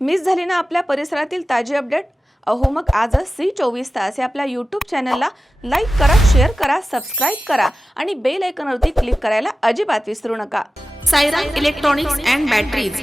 Miss झाली ना आपल्या परिसरातील ताजी अपडेट? अहो मग आजच C24 या आपल्या यूट्यूब चॅनलला लाईक करा, शेअर करा, सबस्क्राईब करा आणि बेल आयकॉनवरती क्लिक करायला अजिबात विसरू नका. Siren electronics and batteries,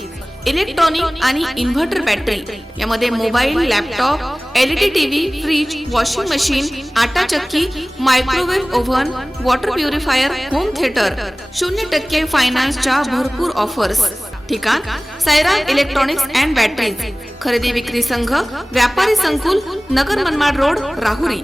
electronic आणि इन्व्हर्टर बॅटरी यामध्ये mobile, laptop, LED TV, fridge, washing machine, आटा चक्की, microwave oven, water purifier, home theatre, 0% फायनान्सच्या भरपूर ऑफर्स. ठिकाण सायरन इलेक्ट्रॉनिक्स अँड बॅटरीज, खरेदी विक्री संघ, व्यापारी संकुल, नगर मनमाड रोड, राहुरी.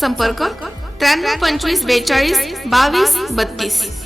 संपर्क 93 25 42 22 32.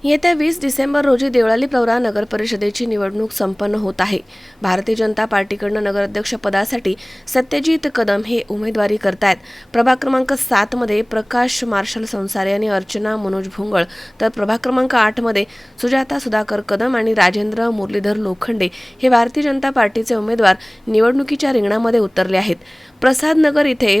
येत्या 20 डिसेंबर रोजी देवळाली प्रवरा नगर परिषदेची निवडणूक संपन्न होत आहे. भारतीय जनता पार्टीकडून नगराध्यक्ष पदासाठी सत्यजित कदम हे उमेदवारी करतायत. प्रभाग क्रमांक 7 मध्ये प्रकाश मार्शल संसारे आणि अर्चना मनोज भोंगळ, तर प्रभाग क्रमांक 8 मध्ये सुजाता सुधाकर कदम आणि राजेंद्र मुरलीधर लोखंडे हे भारतीय जनता पार्टीचे उमेदवार निवडणुकीच्या रिंगणामध्ये उतरले आहेत. प्रसाद नगर इथे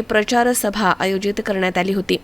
प्रचार सभा आयोजित करण्यात आली होती.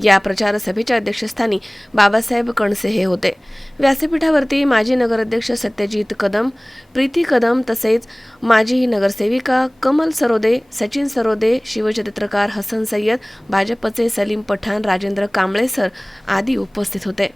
या प्रचार सभेच्या अध्यक्षस्थानी बाबासाहेब कणसे हे होते. व्यासपीठावरती माजी नगराध्यक्ष सत्यजित कदम, प्रीती कदम तसेच माजी नगरसेविका कमल सरोदे, सचिन सरोदे, शिवचरित्रकार हसन सय्यद, भाजपचे सलीम पठाण, राजेंद्र कांबळे सर आदी उपस्थित होते.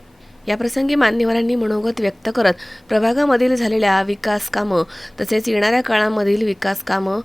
याप्रसंगी मान्यवरांनी मनोगत व्यक्त करत प्रभागामधील झालेल्या विकास कामं तसेच येणाऱ्या काळामधील विकास कामं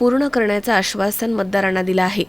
पूर्ण करण्याचं आश्वासन मतदारांना दिलं आहे.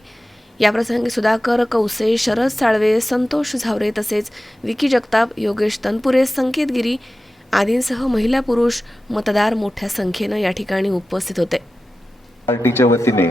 याप्रसंगी सुधाकर कौसे, शरद साळवे, संतोष झावरे तसेच विकी जगताप, योगेश तनपुरे, संकेत गिरी आदींसह महिला पुरुष मतदार मोठ्या संख्येनं या ठिकाणी उपस्थित होते. पार्टीच्या वतीने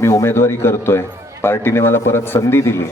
मी उमेदवारी करतोय. पार्टीने मला परत संधी दिली.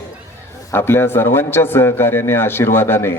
आपल्या सर्वांच्या सहकार्याने, आशीर्वादाने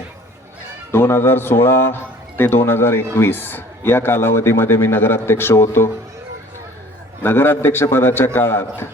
2016 ते 2021 या कालावधीमध्ये मी नगराध्यक्ष होतो. नगराध्यक्ष पदाच्या काळात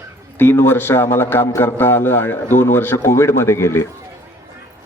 3 वर्ष आम्हाला काम करता आलं. 2 वर्ष कोविडमध्ये गेले.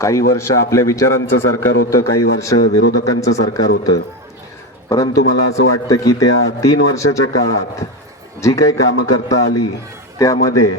काही वर्ष आपल्या विचारांचं सरकार होतं, काही वर्ष विरोधकांचं सरकार होतं. परंतु मला असं वाटतं की त्या 3 वर्षाच्या काळात जी काही कामं करता आली त्यामध्ये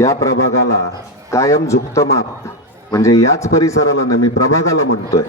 या प्रभागाला कायम झुकतं माप, म्हणजे याच परिसराला ना, मी प्रभागाला म्हणतोय,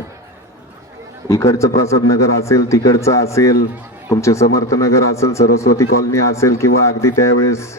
इकडचं प्रसाद नगर असेल, तिकडचं असेल, तुमचे समर्थ नगर असेल, सरस्वती कॉलनी असेल, किंवा अगदी त्यावेळेस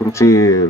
तुमची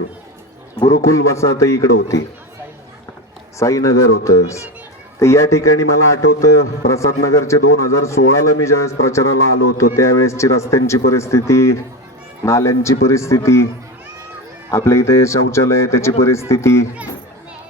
गुरुकुल वसाहत इकडे होती, साईनगर होतं. तर या ठिकाणी मला आठवतं प्रसाद नगरचे 2016ला मी ज्यावेळेस प्रचाराला आलो होतो त्यावेळेसची रस्त्यांची परिस्थिती, नाल्यांची परिस्थिती, आपल्या इथे शौचालय त्याची परिस्थिती,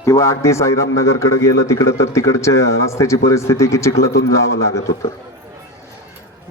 किंवा अगदी साईराम नगरकडे गेलं तिकडं तर तिकडच्या रस्त्याची परिस्थिती की चिखलातून जावं लागत होतं.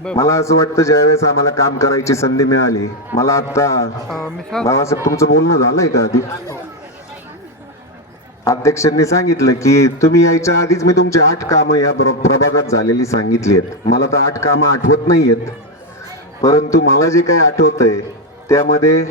मला असं वाटतं ज्यावेळेस आम्हाला काम करायची संधी मिळाली, मला आता बाबासाहेब तुमचं बोलणं झालंय का आधी? अध्यक्षांनी सांगितलं की तुम्ही यायच्या आधीच मी तुमची 8 कामं या प्रभागात झालेली सांगितली आहेत. मला तर 8 कामं आठवत नाहीयेत, परंतु मला जे काही आठवतंय त्यामध्ये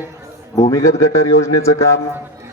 भूमिगत गटर योजनेचं काम,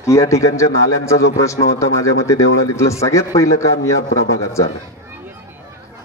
की या ठिकाणच्या नाल्यांचा जो प्रश्न होता, माझ्या मते देवळालीतलं सगळ्यात पहिलं काम या प्रभागात झालं.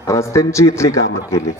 रस्त्यांची इथली कामं केली.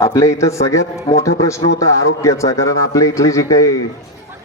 आपल्या इथं सगळ्यात मोठा प्रश्न होता आरोग्याचा, कारण आपल्या इथली जी काही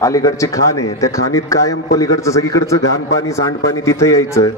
अलीकडची खाण आहे त्या खाणीत कायम पलीकडचं सगळीकडचं घाण पाणी, सांडपाणी तिथं यायचं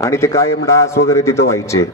आणि ते कायम डास वगैरे तिथं व्हायचे.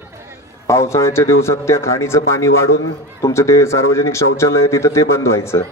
पावसाळ्याच्या दिवसात त्या खाणीचं पाणी वाढून तुमचं ते सार्वजनिक शौचालय तिथं ते बंद व्हायचं.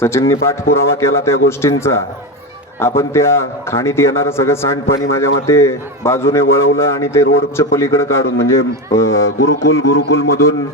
सचिननी पाठपुरावा केला त्या गोष्टींचा. आपण त्या खाणीत येणारं सगळं सांडपाणी माझ्या मते बाजूने वळवलं आणि ते रोडच्या पलीकडे काढून, म्हणजे गुरुकुल मधून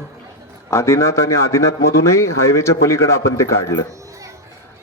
आदिनाथ आणि आदिनाथ मधूनही हायवेच्या पलीकडे आपण ते काढलं.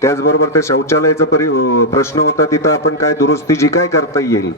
त्याचबरोबर ते शौचालयाचा प्रश्न होता, तिथं आपण काय दुरुस्ती जी काय करता येईल,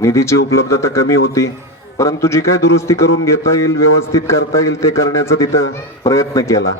निधीची उपलब्धता कमी होती, परंतु जी काय दुरुस्ती करून घेता येईल, व्यवस्थित करता येईल ते करण्याचा तिथं प्रयत्न केला.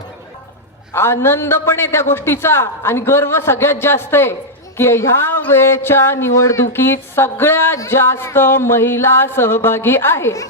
आनंद पण आहे त्या गोष्टीचा आणि गर्व सगळ्यात जास्त आहे की ह्या वेळेच्या निवडणुकीत सगळ्यात जास्त महिला सहभागी आहेत.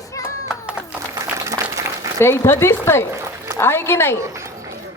ते इथं दिसतंय आहे की नाही?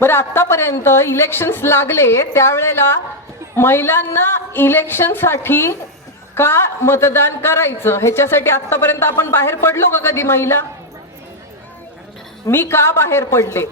बरं, आतापर्यंत इलेक्शन्स लागले त्यावेळेला महिलांना इलेक्शनसाठी का मतदान करायचं ह्याच्यासाठी आतापर्यंत आपण बाहेर पडलो का कधी महिला? मी का बाहेर पडले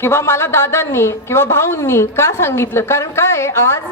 किंवा मला दादांनी किंवा भाऊंनी का सांगितलं? कारण काय, आज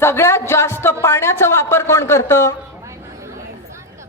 सगळ्यात जास्त पाण्याचा वापर कोण करतं?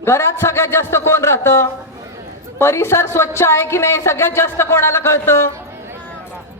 घरात सगळ्यात जास्त कोण राहतं? परिसर स्वच्छ आहे की नाही सगळ्यात जास्त कोणाला कळतं?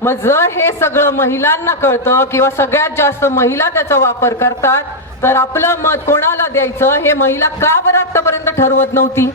मग जर हे सगळं महिलांना कळतं किंवा सगळ्यात जास्त महिला त्याचा वापर करतात, तर आपलं मत कोणाला द्यायचं हे महिला का बरं आतापर्यंत ठरवत नव्हती?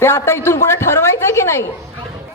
ते आता इथून पुढे ठरवायचंय की नाही?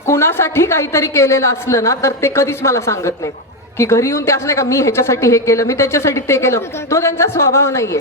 कुणासाठी काहीतरी केलेलं असलं ना तर ते कधीच मला सांगत नाही की घरी येऊन ते असं नाही का मी ह्याच्यासाठी हे केलं, मी त्याच्यासाठी ते केलं. तो त्यांचा स्वभाव नाहीये.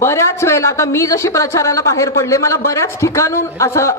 बऱ्याच वेळेला आता मी जशी प्रचाराला बाहेर पडले, मला बऱ्याच ठिकाणून असं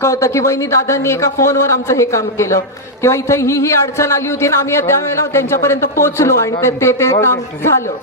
कळतं की वहिनी दादांनी एका फोनवर आमचं हे काम केलं किंवा इथे ही अडचण आली होती ना, आम्ही त्यावेळेला त्यांच्यापर्यंत पोहोचलो आणि ते काम झालं.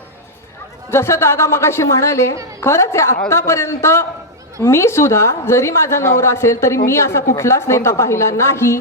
जसं दादा मगाशी म्हणाले, खरंच आहे, आतापर्यंत मी सुद्धा जरी माझा नवरा असेल तरी मी असा कुठलाच नेता पाहिला नाही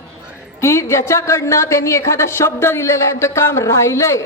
की ज्याच्याकडनं त्यांनी एखादा शब्द दिलेला आहे ते काम राहिलंय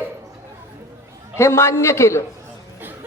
हे मान्य केलं,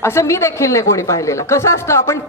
असं मी देखील नाही कोणी पाहिलेलं. कसं असतं, आपण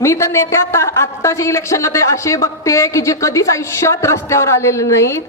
मी तर नेत्या आत्ताच्या इलेक्शनला ते असे बघते की जे कधीच आयुष्यात रस्त्यावर आलेले नाहीत.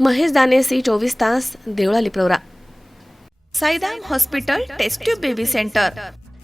महेश दाने, C24 तास, Deolali Pravara. Saidham hospital test tube baby centre.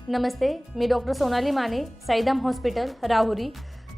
नमस्ते, मी डॉक्टर सोनाली माने, साईदाम हॉस्पिटल राहुरी,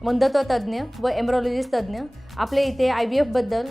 मंदत्व तज्ज्ञ व एम्ब्रॉलॉजिस्ट तज्ज्ञ. आपल्या इथे IVF-बद्दल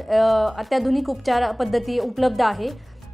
अत्याधुनिक उपचार पद्धती उपलब्ध आहे.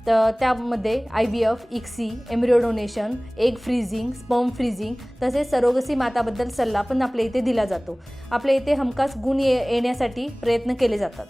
तर त्यामध्ये IVF, ICSI, embryo donation, egg freezing, sperm freezing तसेच सरोगसी माताबद्दल सल्ला पण आपल्या इथे दिला जातो. आपल्या इथे हमखास गुण येण्यासाठी प्रयत्न केले जातात.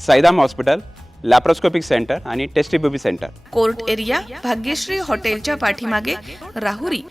साईदाम हॉस्पिटल, लॅप्रोस्कोपिक सेंटर आणि test tube baby centre. Court area, Bhagyashree हॉटेलच्या पाठीमागे, राहुरी.